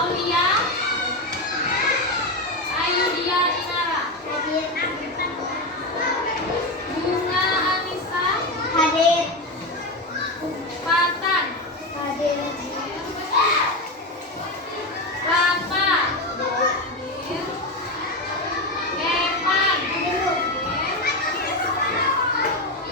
Aulia, Ayudia Inara, Bunga Anissa, Hadir. Fatan, Hadir. Rafa, Evan,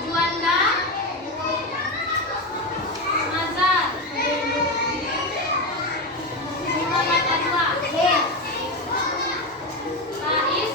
Juanda, Mazar, Muhammad Adwa, Hadir. Faiz,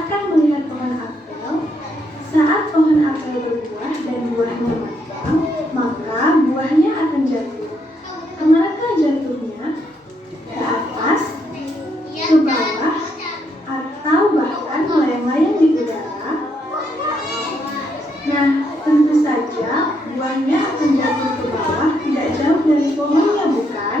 buahnya akan jatuh ke bawah tidak jauh dari pohonnya, bukan?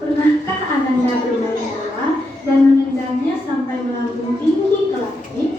Pernahkah Ananda bermain bola dan menendangnya sampai melambung tinggi ke langit?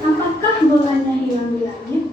Apakah bolanya hilang di langit?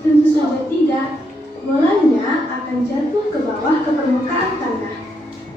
Tentu saja tidak. Bolanya akan jatuh ke bawah ke permukaan tanah.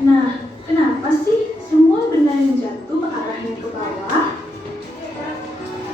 Nah, kenapa sih semua benda yang jatuh arahnya ke bawah?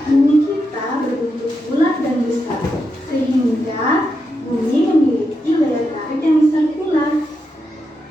Bumi kita berbentuk bulat dan besar, sehingga bumi memiliki gaya tarik yang sirkular.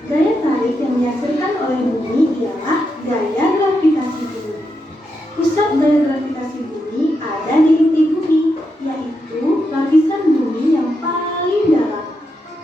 Gaya tarik yang dihasilkan oleh bumi ialah gaya gravitasi bumi. Pusat gaya gravitasi bumi ada di inti bumi, yaitu lapisan bumi yang paling dalam.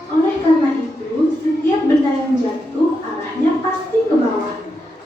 Oleh karena itu, setiap benda yang jatuh arahnya pasti ke bawah.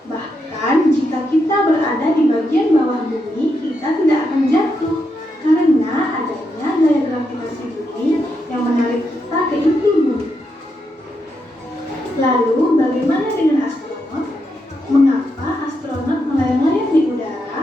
Bahkan jika kita berada di bagian bawah bumi, kita tidak akan jatuh karena adanya gaya gravitasi bumi yang menarik kita ke inti bumi. Lalu, bagaimana dengan astronot? Mengapa astronot melayang-layang di udara?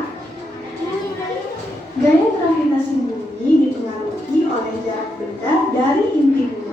Gaya gravitasi bumi dipengaruhi oleh jarak benda dari inti bumi.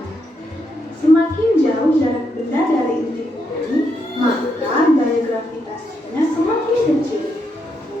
Semakin jauh jarak benda dari inti bumi, maka gaya gravitasinya semakin kecil.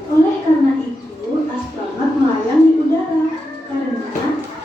Oleh karena itu, astronot melayang di udara karena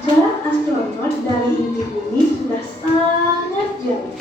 jarak astronot dari inti bumi sudah sangat jauh.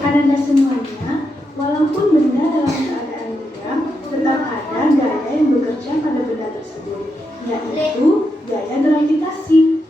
Ananda semuanya, walaupun benda dalam keadaan diam, tetap ada gaya yang bekerja pada benda tersebut, yaitu gaya gravitasi.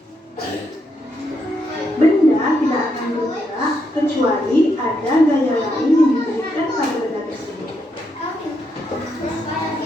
Benda tidak akan bergerak kecuali ada gaya lain yang diberikan pada benda tersebut.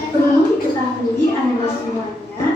Perlu diketahui Ananda semuanya,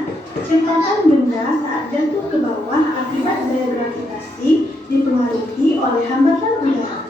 cepatan benda saat jatuh ke bawah akibat gaya gravitasi dipengaruhi oleh hambatan udara.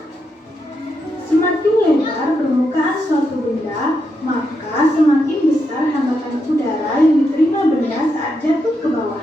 Semakin lebar permukaan suatu benda, maka semakin besar hambatan udara yang diterima benda saat jatuh ke bawah.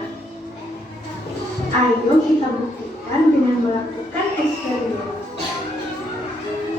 Ayo kita buktikan dengan melakukan eksperimen.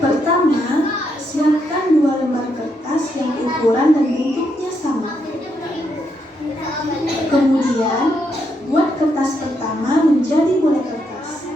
Pertama, siapkan 2 lembar kertas yang ukuran dan bentuknya sama. Kemudian, buat kertas pertama menjadi bola kertas.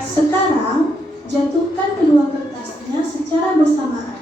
Sekarang, jatuhkan kedua kertasnya secara bersamaan.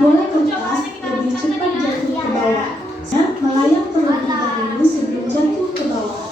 Bola kertas lebih cepat jatuh ke bawah, melayang terlebih dahulu sebelum jatuh ke bawah.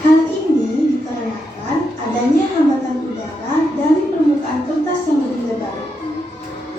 Hal ini dikarenakan adanya hambatan udara dari permukaan kertas yang lebih lebar.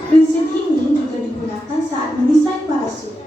Prinsip ini juga digunakan saat mendesain parasut.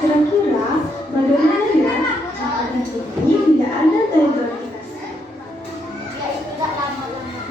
Kira-kira bagaimana ya jika di bumi tidak ada gaya gravitasi?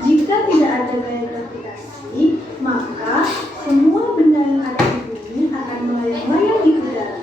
Jika tidak ada gaya gravitasi, maka semua benda yang ada di bumi akan melayang-layang di udara.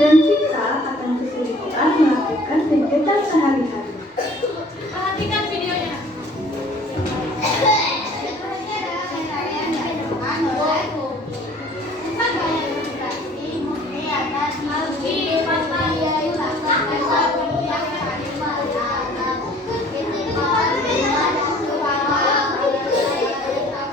Dan kita akan kesulitan melakukan kegiatan sehari-hari. Perhatikan videonya.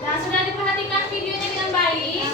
Dan sudah diperhatikan videonya dengan baik?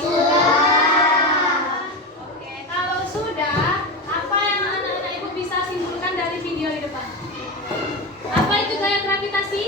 Oke, kalau sudah, apa yang anak-anak ibu bisa simpulkan dari video di depan? Apa itu gaya gravitasi?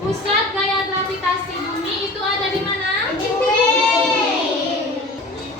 Pusat gaya gravitasi bumi itu ada di mana?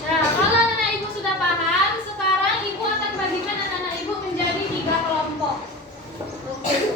Nah, kalau anak-anak ibu sudah paham, sekarang ibu akan bagikan anak-anak ibu menjadi 3 kelompok.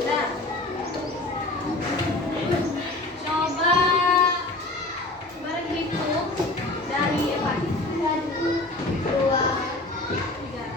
Nah, coba berhitung dari 4, 2, 3.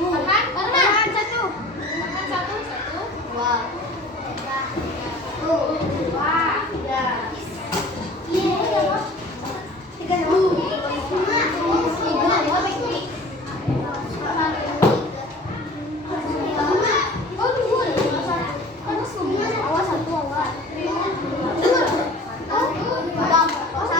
Farhan? Farhan satu. Farhan satu. Dua. Dua. Tiga. Tiga.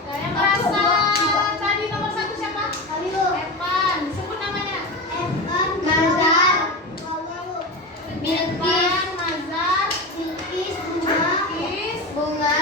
Nah, yang merasa tadi nomor satu siapa? Evan. Sebut namanya. Evan, Mazhar, Kis, Bunga,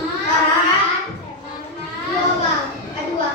Farhan, Adwa.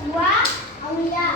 Dua. Aulia.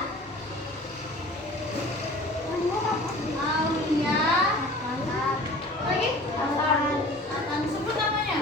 Lagi? Atan. Sebut namanya.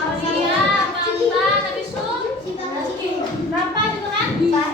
Aulia, Mantan, habis itu Rafa gitu kan? Mantan,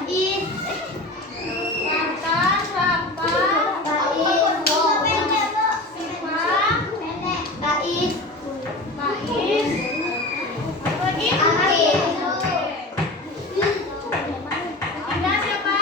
Rafa, Siva, Bais. Apa lagi? Ketiga siapa?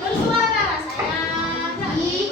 Bersuara sayang. Terus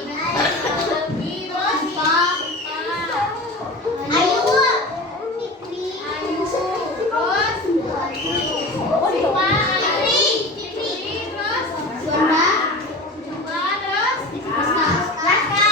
Ayu. Terus Siva, Fikri, terus Juga, terus ada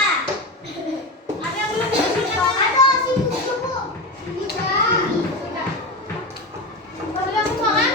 yang belum disebutkan? Sudah semua kan?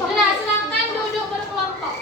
Sudah, silakan duduk berkelompok.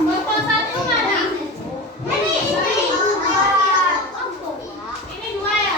Bapak satu mana? Ini dua ya?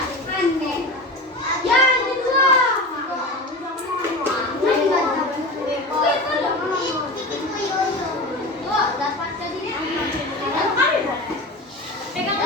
Pegang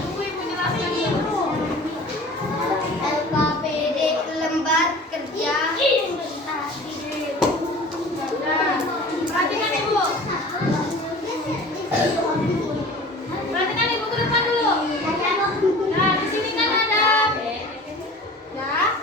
tunggu ibu jelaskan dulu. LKPD lembar kerja. Nah, perhatikan ibu. Perhatikan ibu ke depan dulu. Nah, di sini kan ada, ya,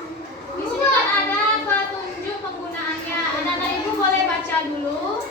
di sini kan ada petunjuk penggunaannya. Anak-anak ibu boleh baca dulu.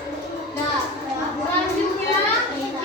Nah, selanjutnya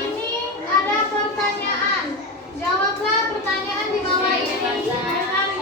ini ada pertanyaan. Jawablah pertanyaan di bawah ini dengan benar.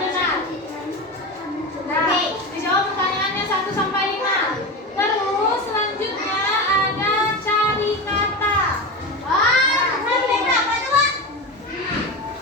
Nah, dijawab pertanyaannya 1 sampai 5. Terus selanjutnya ada cari kata.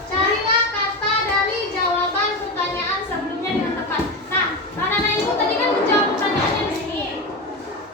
Carilah kata dari jawaban pertanyaan sebelumnya dengan tepat. Nah, anak-anak ibu tadi kan menjawab pertanyaannya di sini.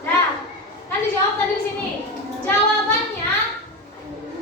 Nah, kan dijawab tadi di sini. Jawabannya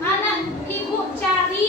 anak ibu cari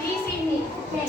di sini. Oke.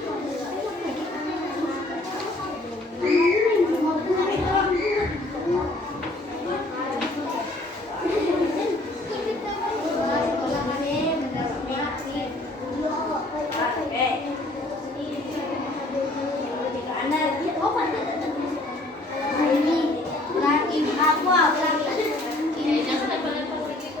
Jangan lempar-lempar begitu.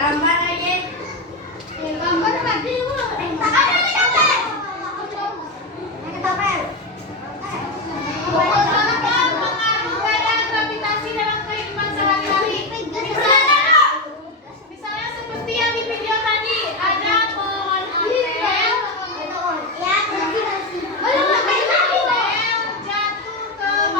Gambar lagi. Gambar lagi.